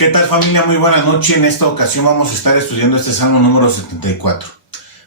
¿Qué tal, familia? Muy buena noche. En esta ocasión vamos a estar estudiando este Salmo número 74.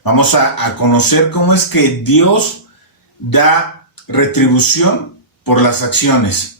Vamos a conocer cómo es que Dios da retribución por las acciones,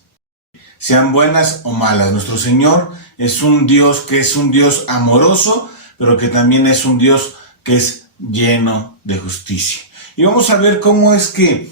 sean buenas o malas. Nuestro Señor es un Dios que es un Dios amoroso, pero que también es un Dios que es lleno de justicia. Y vamos a ver cómo es que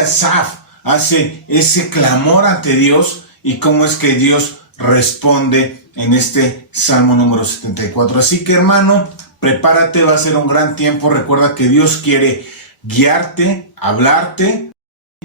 Asaf hace ese clamor ante Dios y cómo es que Dios responde en este Salmo número 74. Así que, hermano, prepárate, va a ser un gran tiempo. Recuerda que Dios quiere guiarte, hablarte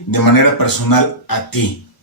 de manera personal a ti.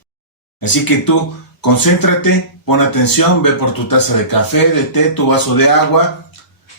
Así que tú concéntrate, pon atención, ve por tu taza de café, de té, tu vaso de agua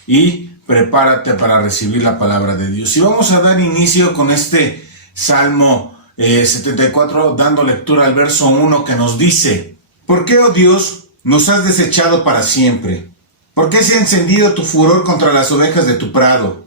y prepárate para recibir la palabra de Dios. Y vamos a dar inicio con este Salmo 74, dando lectura al verso 1 que nos dice: ¿Por qué, oh Dios, nos has desechado para siempre? ¿Por qué se ha encendido tu furor contra las ovejas de tu prado?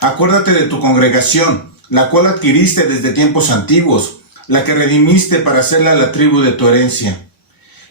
Acuérdate de tu congregación, la cual adquiriste desde tiempos antiguos, la que redimiste para hacerla la tribu de tu herencia.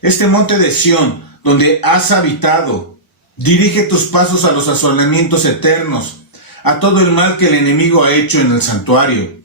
Este monte de Sión, donde has habitado, dirige tus pasos a los asolamientos eternos, a todo el mal que el enemigo ha hecho en el santuario.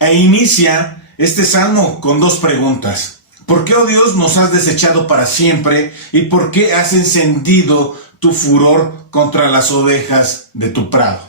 E inicia este salmo con dos preguntas. ¿Por qué, oh Dios, nos has desechado para siempre? ¿Y por qué has encendido tu furor contra las ovejas de tu prado?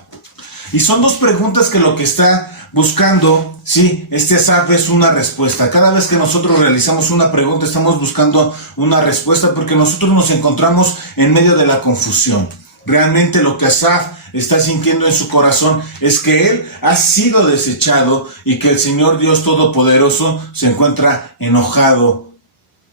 Y son dos preguntas que lo que está buscando, sí, Asaf es una respuesta. Cada vez que nosotros realizamos una pregunta, estamos buscando una respuesta porque nosotros nos encontramos en medio de la confusión. Realmente lo que Asaf está sintiendo en su corazón es que él ha sido desechado y que el Señor Dios Todopoderoso se encuentra enojado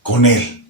con él.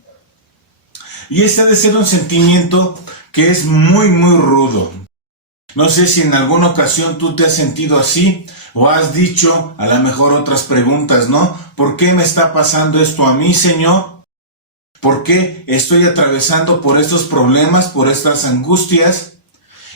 Y este ha de ser un sentimiento que es muy rudo. No sé si en alguna ocasión tú te has sentido así o has dicho a lo mejor otras preguntas, ¿no? ¿Por qué me está pasando esto a mí, Señor? ¿Por qué estoy atravesando por estos problemas, por estas angustias?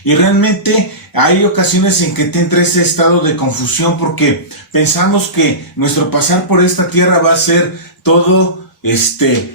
Y realmente hay ocasiones en que te entra ese estado de confusión porque pensamos que nuestro pasar por esta tierra va a ser todo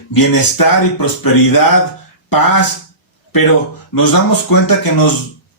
bienestar y prosperidad, paz, pero nos damos cuenta que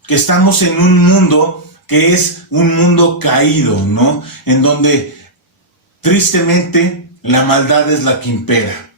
estamos en un mundo que es un mundo caído, ¿no? En donde tristemente la maldad es la que impera.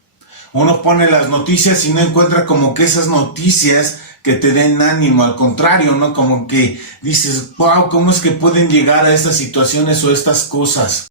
Uno pone las noticias y no encuentra como que esas noticias que te den ánimo, al contrario, ¿no? Como que dices, wow, ¿cómo es que pueden llegar a estas situaciones o estas cosas?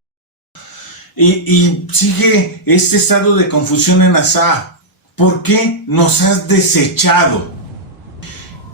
Y sigue este estado de confusión en Asaf. ¿Por qué nos has desechado?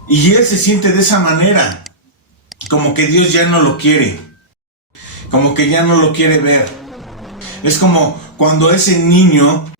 Y él se siente de esa manera, como que Dios ya no lo quiere, como que ya no lo quiere ver. Es como cuando ese niño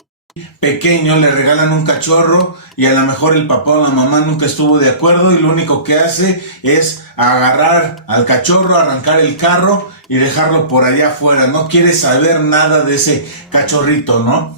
pequeño le regalan un cachorro y a lo mejor el papá o la mamá nunca estuvo de acuerdo y lo único que hace es agarrar al cachorro, arrancar el carro y dejarlo por allá afuera. No quiere saber nada de ese cachorrito, ¿no?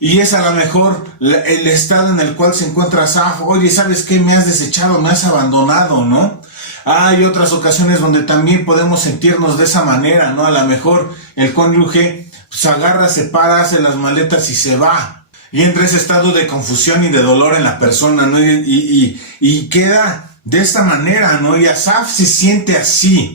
Y es a lo mejor el estado en el cual se encuentra Asaf. Oye, ¿sabes qué? Me has desechado, me has abandonado, ¿no? Hay otras ocasiones donde también podemos sentirnos de esa manera, ¿no? A lo mejor el cónyuge pues agarra, se para, hace las maletas y se va. Y entra ese estado de confusión y de dolor en la persona, ¿no? Y queda de esta manera, ¿no? Y Asaf se siente así.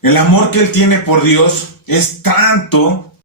El amor que él tiene por Dios es tanto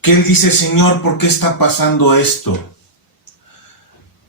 que él dice, Señor, ¿por qué está pasando esto?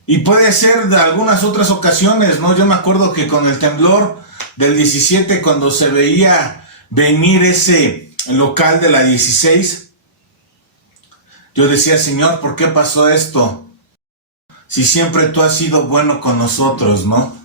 Y puede ser de algunas otras ocasiones, ¿no? Yo me acuerdo que con el temblor del 17, cuando se veía venir ese local de la 16, yo decía, Señor, ¿por qué pasó esto? Si siempre tú has sido bueno con nosotros, ¿no?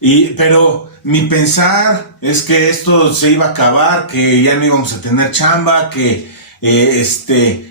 Pero mi pensar es que esto se iba a acabar, que ya no íbamos a tener chamba, que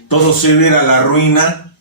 todo se iba a ir a la ruina.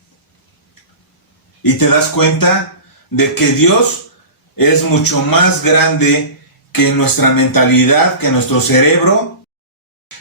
Y te das cuenta de que Dios es mucho más grande que nuestra mentalidad, que nuestro cerebro.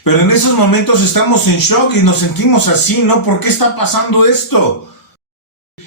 Pero en esos momentos estamos en shock y nos sentimos así, ¿no? ¿Por qué está pasando esto?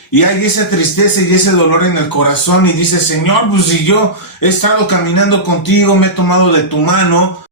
Y hay esa tristeza y ese dolor en el corazón y dices, Señor, pues si yo he estado caminando contigo, me he tomado de tu mano,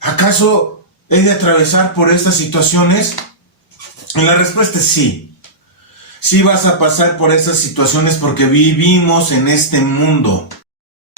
¿acaso he de atravesar por estas situaciones? Y la respuesta es sí. Sí vas a pasar por esas situaciones porque vivimos en este mundo.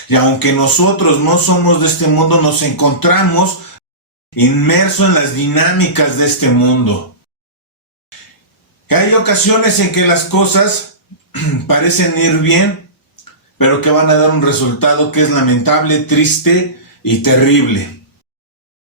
Y aunque nosotros no somos de este mundo, nos encontramos inmersos en las dinámicas de este mundo. Hay ocasiones en que las cosas parecen ir bien, pero que van a dar un resultado que es lamentable, triste y terrible.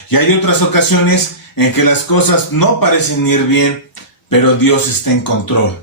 Y hay otras ocasiones en que las cosas no parecen ir bien, pero Dios está en control.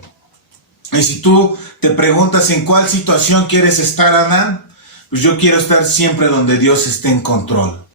Y si tú te preguntas en cuál situación quieres estar, Adán, pues yo quiero estar siempre donde Dios esté en control.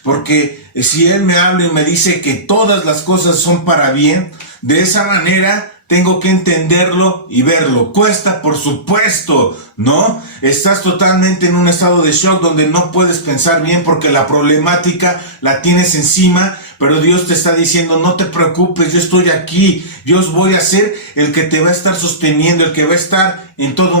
Porque si Él me habla y me dice que todas las cosas son para bien, de esa manera tengo que entenderlo y verlo. Cuesta, por supuesto, ¿no? Estás totalmente en un estado de shock donde no puedes pensar bien porque la problemática la tienes encima, pero Dios te está diciendo, no te preocupes, yo estoy aquí. Yo voy a ser el que te va a estar sosteniendo, el que va a estar en todo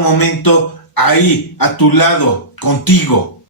momento ahí, a tu lado, contigo.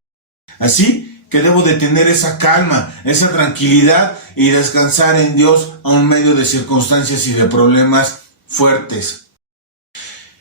Así que debo de tener esa calma, esa tranquilidad y descansar en Dios aun medio de circunstancias y de problemas fuertes.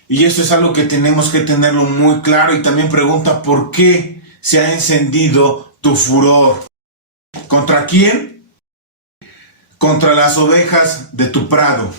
Y esto es algo que tenemos que tenerlo muy claro. Y también pregunta, ¿por qué se ha encendido tu furor? ¿Contra quién? Contra las ovejas de tu prado.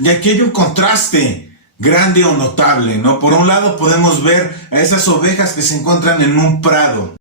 Y aquí hay un contraste grande o notable, ¿no? Por un lado podemos ver a esas ovejas que se encuentran en un prado.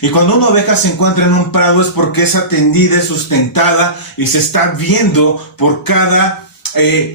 Y cuando una oveja se encuentra en un prado es porque es atendida, es sustentada y se está viendo por cada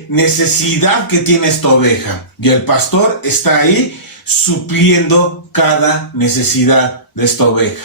necesidad que tiene esta oveja. Y el pastor está ahí supliendo cada necesidad de esta oveja.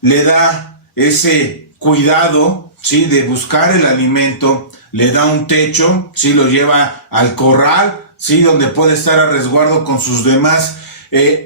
Le da ese cuidado, ¿sí?, de buscar el alimento, le da un techo, ¿sí?, lo lleva al corral, ¿sí?, donde puede estar a resguardo con sus demás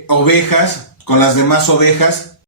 ovejas, con las demás ovejas.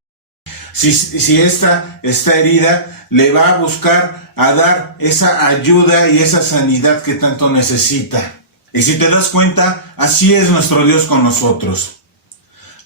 Si esta está herida, le va a buscar a dar esa ayuda y esa sanidad que tanto necesita. Y si te das cuenta, así es nuestro Dios con nosotros.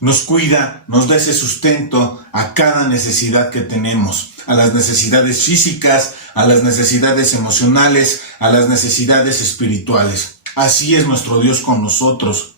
Nos cuida, nos da ese sustento a cada necesidad que tenemos, a las necesidades físicas, a las necesidades emocionales, a las necesidades espirituales. Así es nuestro Dios con nosotros,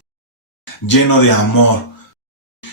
lleno de amor,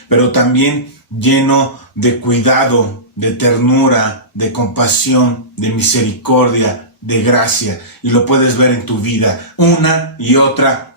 pero también lleno de cuidado, de ternura, de compasión, de misericordia, de gracia. Y lo puedes ver en tu vida una y otra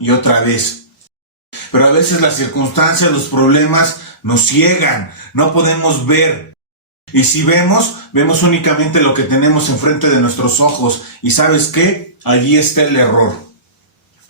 vez. Pero a veces las circunstancias, los problemas nos ciegan, no podemos ver. Y si vemos únicamente lo que tenemos enfrente de nuestros ojos. ¿Y sabes qué? Allí está el error.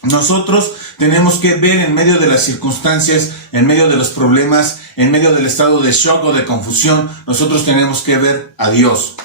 Nosotros tenemos que ver en medio de las circunstancias, en medio de los problemas, en medio del estado de shock o de confusión, nosotros tenemos que ver a Dios.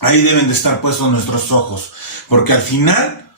Ahí deben de estar puestos nuestros ojos, porque al final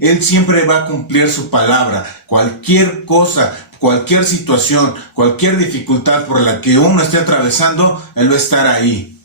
Él siempre va a cumplir su palabra. Cualquier cosa, cualquier situación, cualquier dificultad por la que uno esté atravesando, Él va a estar ahí.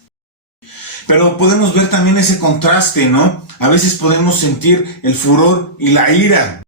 Pero podemos ver también ese contraste, ¿no? A veces podemos sentir el furor y la ira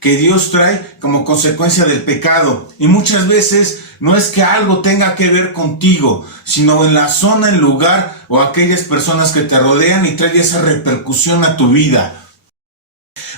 que Dios trae como consecuencia del pecado. Y muchas veces no es que algo tenga que ver contigo, sino en la zona, el lugar o aquellas personas que te rodean y trae esa repercusión a tu vida.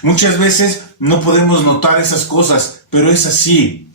Muchas veces no podemos notar esas cosas, pero es así.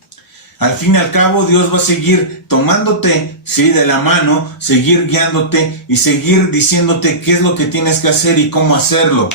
Al fin y al cabo, Dios va a seguir tomándote, ¿sí?, de la mano, seguir guiándote y seguir diciéndote qué es lo que tienes que hacer y cómo hacerlo.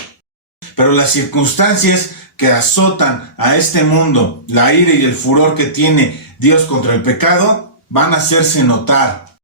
Pero las circunstancias que azotan a este mundo, la ira y el furor que tiene Dios contra el pecado, van a hacerse notar.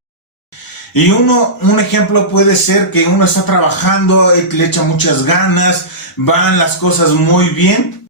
Y un ejemplo puede ser que uno está trabajando, le echa muchas ganas, van las cosas muy bien,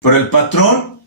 pero el patrón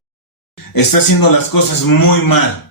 está haciendo las cosas muy mal.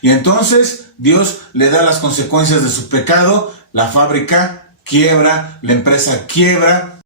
Y entonces Dios le da las consecuencias de su pecado, la fábrica quiebra, la empresa quiebra,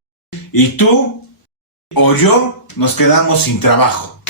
y tú o yo nos quedamos sin trabajo.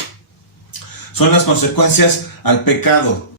Son las consecuencias al pecado.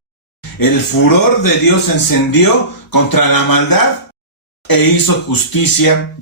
El furor de Dios se encendió contra la maldad e hizo justicia,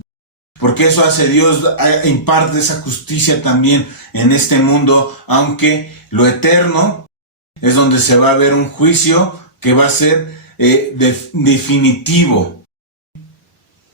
porque eso hace Dios, imparte esa justicia también en este mundo, aunque lo eterno es donde se va a ver un juicio que va a ser definitivo,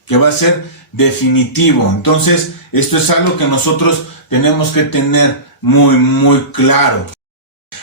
que va a ser definitivo. Entonces, esto es algo que nosotros tenemos que tener muy, muy claro.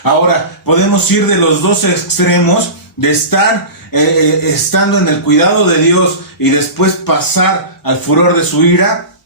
Ahora, podemos ir de los dos extremos, de estar estando en el cuidado de Dios y después pasar al furor de su ira.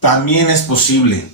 También es posible.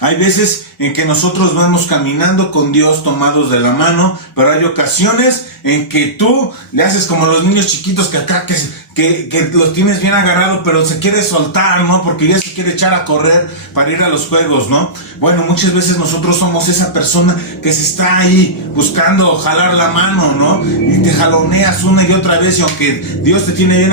Hay veces en que nosotros vamos caminando con Dios tomados de la mano, pero hay ocasiones en que tú le haces como los niños chiquitos que acá, que los tienes bien agarrado, pero se quiere soltar, ¿no? Porque ya se quiere echar a correr para ir a los juegos, ¿no? Bueno, muchas veces nosotros somos esa persona que se está ahí buscando jalar la mano, ¿no? Y te jaloneas una y otra vez, y aunque Dios te tiene bien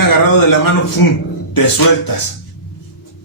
agarrado de la mano, ¡pum!, te sueltas.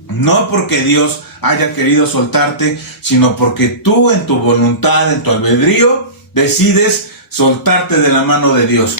No porque Dios haya querido soltarte, sino porque tú en tu voluntad, en tu albedrío, decides soltarte de la mano de Dios.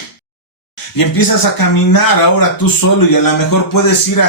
Y empiezas a caminar ahora tú solo, y a lo mejor puedes ir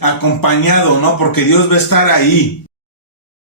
acompañado, ¿no? Porque Dios va a estar ahí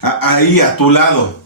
a tu lado.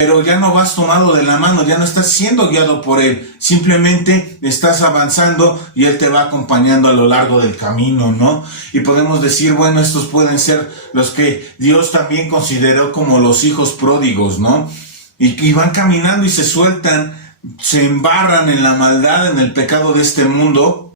Pero ya no vas tomado de la mano, ya no estás siendo guiado por Él. Simplemente estás avanzando y Él te va acompañando a lo largo del camino, ¿no? Y podemos decir, bueno, estos pueden ser los que Dios también consideró como los hijos pródigos, ¿no? Y van caminando y se sueltan, se embarran en la maldad, en el pecado de este mundo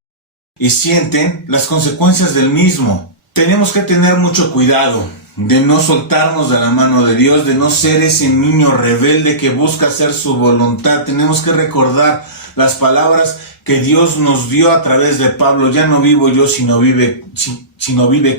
y sienten las consecuencias del mismo. Tenemos que tener mucho cuidado de no soltarnos de la mano de Dios, de no ser ese niño rebelde que busca hacer su voluntad. Tenemos que recordar las palabras que Dios nos dio a través de Pablo: ya no vivo yo, sino vive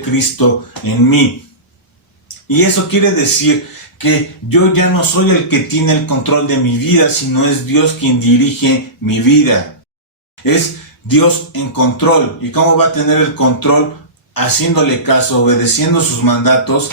Cristo en mí. Y eso quiere decir que yo ya no soy el que tiene el control de mi vida, sino es Dios quien dirige mi vida. Es Dios en control. ¿Y cómo va a tener el control? Haciéndole caso, obedeciendo sus mandatos.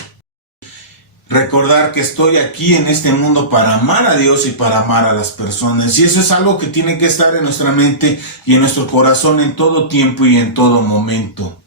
Recordar que estoy aquí en este mundo para amar a Dios y para amar a las personas. Y eso es algo que tiene que estar en nuestra mente y en nuestro corazón en todo tiempo y en todo momento.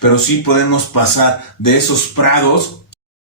Pero sí podemos pasar de esos prados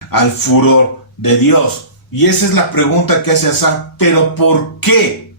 al furor de Dios. Y esa es la pregunta que hace Asaf: ¿pero por qué?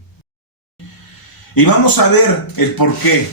Y vamos a ver el por qué.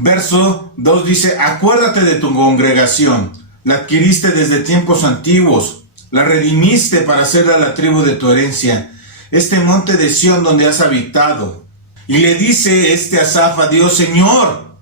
Verso 2 dice: acuérdate de tu congregación, la adquiriste desde tiempos antiguos, la redimiste para hacerla la tribu de tu herencia, este monte de Sión donde has habitado. Y le dice Asaf a Dios: Señor,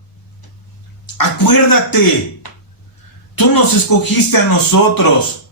acuérdate, tú nos escogiste a nosotros,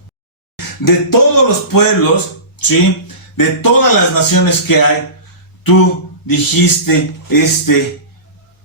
de todos los pueblos, ¿sí?, de todas las naciones que hay, tú dijiste, este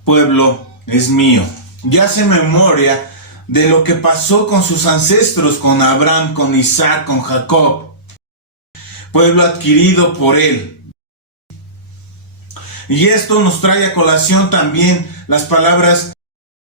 pueblo es mío. Ya hace memoria de lo que pasó con sus ancestros, con Abraham, con Isaac, con Jacob. Pueblo adquirido por él. Y esto nos trae a colación también las palabras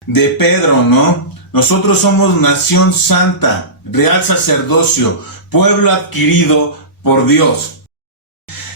de Pedro, ¿no? Nosotros somos nación santa, real sacerdocio, pueblo adquirido por Dios.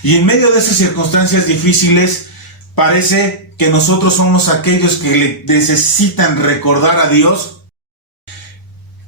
Y en medio de esas circunstancias difíciles, parece que nosotros somos aquellos que le necesitan recordar a Dios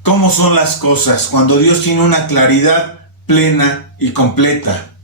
cómo son las cosas, cuando Dios tiene una claridad plena y completa.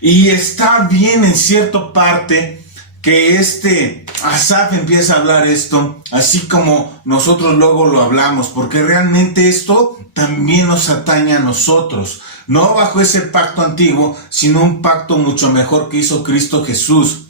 Y está bien en cierta parte que Asaf empieza a hablar esto, así como nosotros luego lo hablamos, porque realmente esto también nos atañe a nosotros, no bajo ese pacto antiguo, sino un pacto mucho mejor que hizo Cristo Jesús.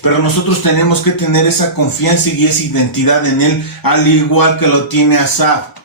Pero nosotros tenemos que tener esa confianza y esa identidad en Él, al igual que lo tiene Asaf.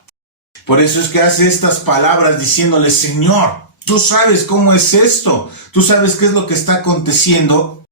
Por eso es que hace estas palabras diciéndole: Señor, tú sabes cómo es esto, tú sabes qué es lo que está aconteciendo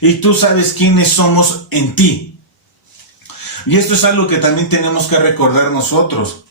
y tú sabes quiénes somos en ti. Y esto es algo que también tenemos que recordar nosotros.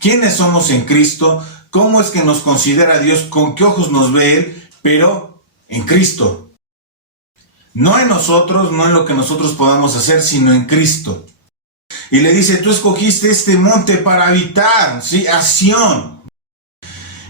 ¿Quiénes somos en Cristo? ¿Cómo es que nos considera Dios? ¿Con qué ojos nos ve Él? Pero en Cristo. No en nosotros, no en lo que nosotros podamos hacer, sino en Cristo. Y le dice: tú escogiste este monte para habitar, ¿sí?, a Sión.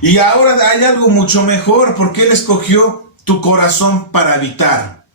Y ahora hay algo mucho mejor, porque Él escogió tu corazón para habitar.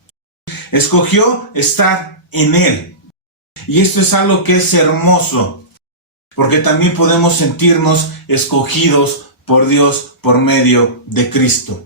Escogió estar en Él. Y esto es algo que es hermoso, porque también podemos sentirnos escogidos por Dios por medio de Cristo.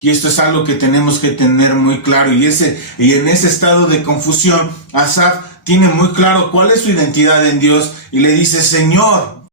Y esto es algo que tenemos que tener muy claro. Y en ese estado de confusión, Asaf tiene muy claro cuál es su identidad en Dios y le dice: Señor,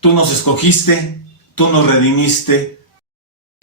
tú nos escogiste, tú nos redimiste.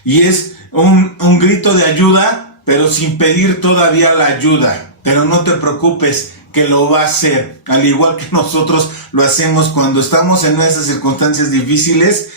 Y es un grito de ayuda, pero sin pedir todavía la ayuda. Pero no te preocupes, que lo va a hacer, al igual que nosotros lo hacemos cuando estamos en esas circunstancias difíciles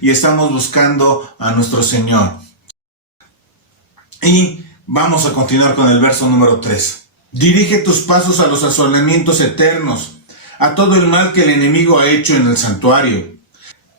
y estamos buscando a nuestro Señor. Y vamos a continuar con el verso número 3. Dirige tus pasos a los asolamientos eternos, a todo el mal que el enemigo ha hecho en el santuario.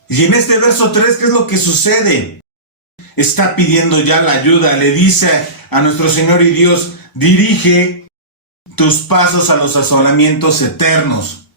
Y en este verso 3, ¿qué es lo que sucede? Está pidiendo ya la ayuda, le dice a nuestro Señor y Dios: dirige tus pasos a los asolamientos eternos.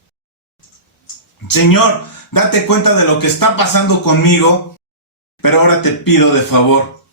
Señor, date cuenta de lo que está pasando conmigo, pero ahora te pido de favor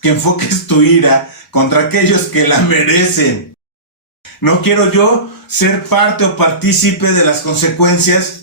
que enfoques tu ira contra aquellos que la merecen. No quiero yo ser parte o partícipe de las consecuencias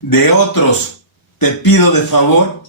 de otros. Te pido de favor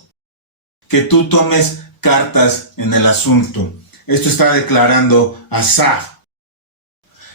que tú tomes cartas en el asunto. Esto está declarando Asaf.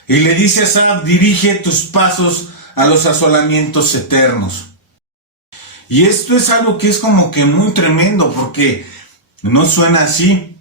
Y le dice a Asaf: dirige tus pasos a los asolamientos eternos. Y esto es algo que es como que muy tremendo, porque no suena así.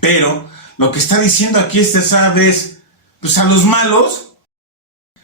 Pero lo que está diciendo aquí Asaf es: pues a los malos,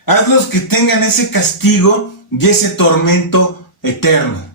hazlos que tengan ese castigo y ese tormento eterno.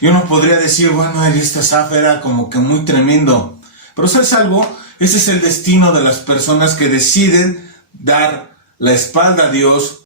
Y uno podría decir: bueno, este Asaf era como que muy tremendo. Pero ¿sabes algo? Ese es el destino de las personas que deciden dar la espalda a Dios,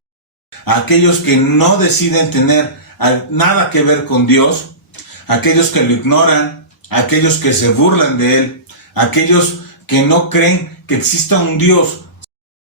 a aquellos que no deciden tener nada que ver con Dios, a aquellos que lo ignoran, a aquellos que se burlan de Él, a aquellos que no creen que exista un Dios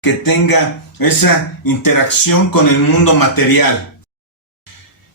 que tenga esa interacción con el mundo material.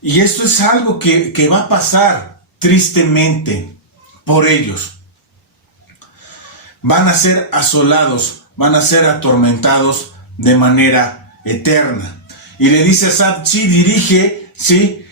Y esto es algo que va a pasar tristemente por ellos. Van a ser asolados, van a ser atormentados de manera eterna. Y le dice a Asaf: sí, dirige, sí,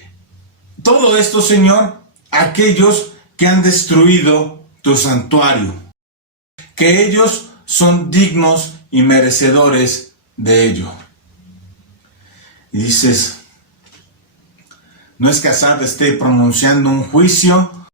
todo esto, Señor, a aquellos que han destruido tu santuario, que ellos son dignos y merecedores de ello. Y dices, no es que Asaf esté pronunciando un juicio,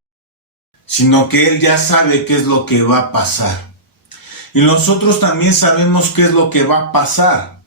sino que él ya sabe qué es lo que va a pasar. Y nosotros también sabemos qué es lo que va a pasar.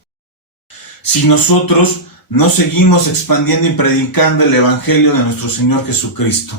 Si nosotros no seguimos expandiendo y predicando el Evangelio de nuestro Señor Jesucristo.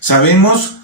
Sabemos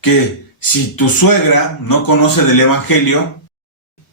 que si tu suegra no conoce del Evangelio,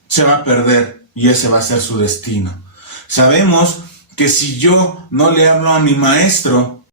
se va a perder y ese va a ser su destino. Sabemos que si yo no le hablo a mi maestro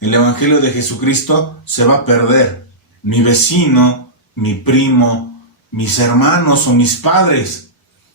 el Evangelio de Jesucristo, se va a perder. Mi vecino, mi primo, mis hermanos o mis padres,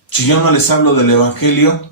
si yo no les hablo del Evangelio,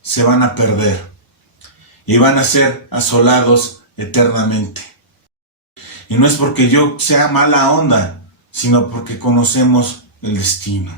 se van a perder y van a ser asolados eternamente. Y no es porque yo sea mala onda, sino porque conocemos el destino.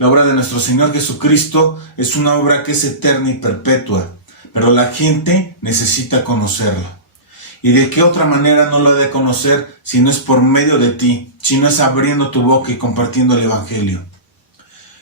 La obra de nuestro Señor Jesucristo es una obra que es eterna y perpetua, pero la gente necesita conocerla. ¿Y de qué otra manera no lo ha de conocer si no es por medio de ti, si no es abriendo tu boca y compartiendo el Evangelio?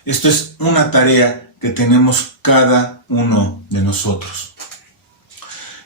Esto es una tarea que tenemos cada uno de nosotros.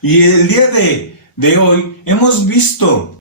Y el día de hoy hemos visto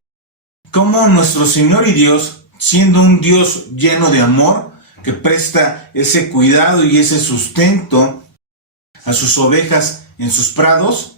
cómo nuestro Señor y Dios, siendo un Dios lleno de amor, que presta ese cuidado y ese sustento a sus ovejas en sus prados,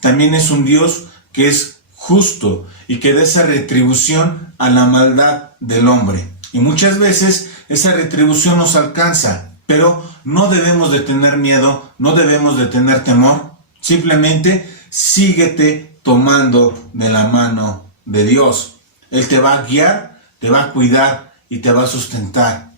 también es un Dios que es justo y que da esa retribución a la maldad del hombre. Y muchas veces esa retribución nos alcanza, pero no debemos de tener miedo, no debemos de tener temor. Simplemente síguete tomando de la mano de Dios. Él te va a guiar, te va a cuidar y te va a sustentar,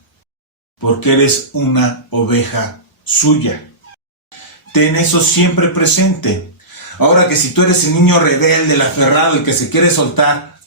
porque eres una oveja suya. Ten eso siempre presente. Ahora que si tú eres el niño rebelde, el aferrado, el que se quiere soltar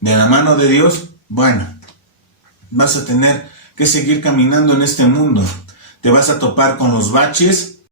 de la mano de Dios, bueno, vas a tener que seguir caminando en este mundo. Te vas a topar con los baches,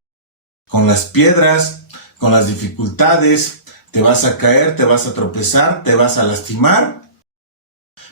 con las piedras, con las dificultades, te vas a caer, te vas a tropezar, te vas a lastimar,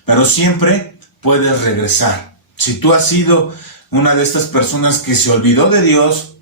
pero siempre puedes regresar. Si tú has sido una de estas personas que se olvidó de Dios,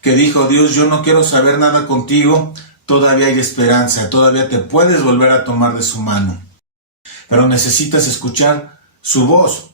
que dijo: Dios, yo no quiero saber nada contigo, todavía hay esperanza, todavía te puedes volver a tomar de su mano. Pero necesitas escuchar su voz,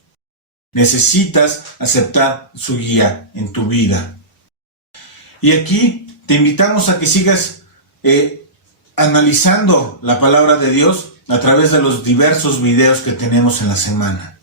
necesitas aceptar su guía en tu vida. Y aquí te invitamos a que sigas analizando la palabra de Dios a través de los diversos videos que tenemos en la semana.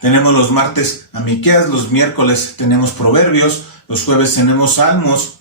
Tenemos los martes a Miqueas, los miércoles tenemos Proverbios, los jueves tenemos Salmos.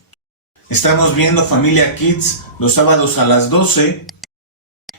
Estamos viendo Familia Kids los sábados a las 12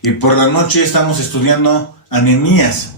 y por la noche estamos estudiando a Nehemías.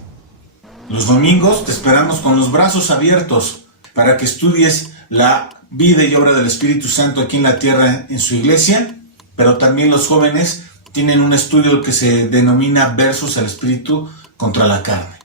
Los domingos te esperamos con los brazos abiertos para que estudies la vida y obra del Espíritu Santo aquí en la tierra en su iglesia, pero también los jóvenes tienen un estudio que se denomina Versus al Espíritu contra la carne.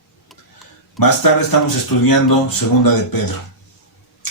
Más tarde estamos estudiando Segunda de Pedro.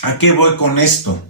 ¿A qué voy con esto?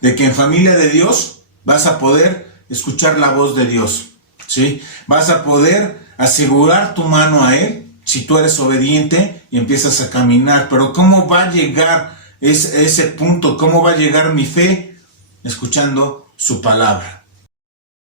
De que en Familia de Dios vas a poder escuchar la voz de Dios, ¿sí? Vas a poder asegurar tu mano a Él si tú eres obediente y empiezas a caminar. Pero ¿cómo va a llegar ese punto? ¿Cómo va a llegar mi fe? Escuchando su palabra.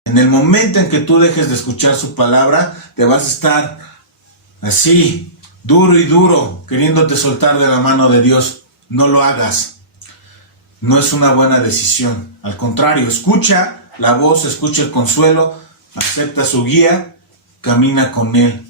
En el momento en que tú dejes de escuchar su palabra, te vas a estar así, duro y duro, queriéndote soltar de la mano de Dios. No lo hagas. No es una buena decisión. Al contrario, escucha la voz, escucha el consuelo, acepta su guía, camina con Él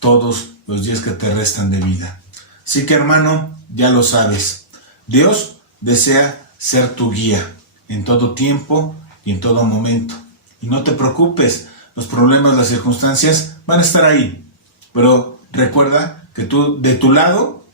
todos los días que te restan de vida. Así que, hermano, ya lo sabes. Dios desea ser tu guía en todo tiempo y en todo momento. Y no te preocupes, los problemas, las circunstancias van a estar ahí. Pero recuerda que tú, de tu lado,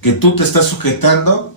que tú te estás sujetando,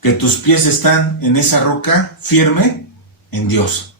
que tus pies están en esa roca firme en Dios.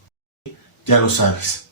Ya lo sabes.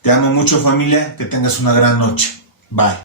Te amo mucho, familia. Que tengas una gran noche. Bye.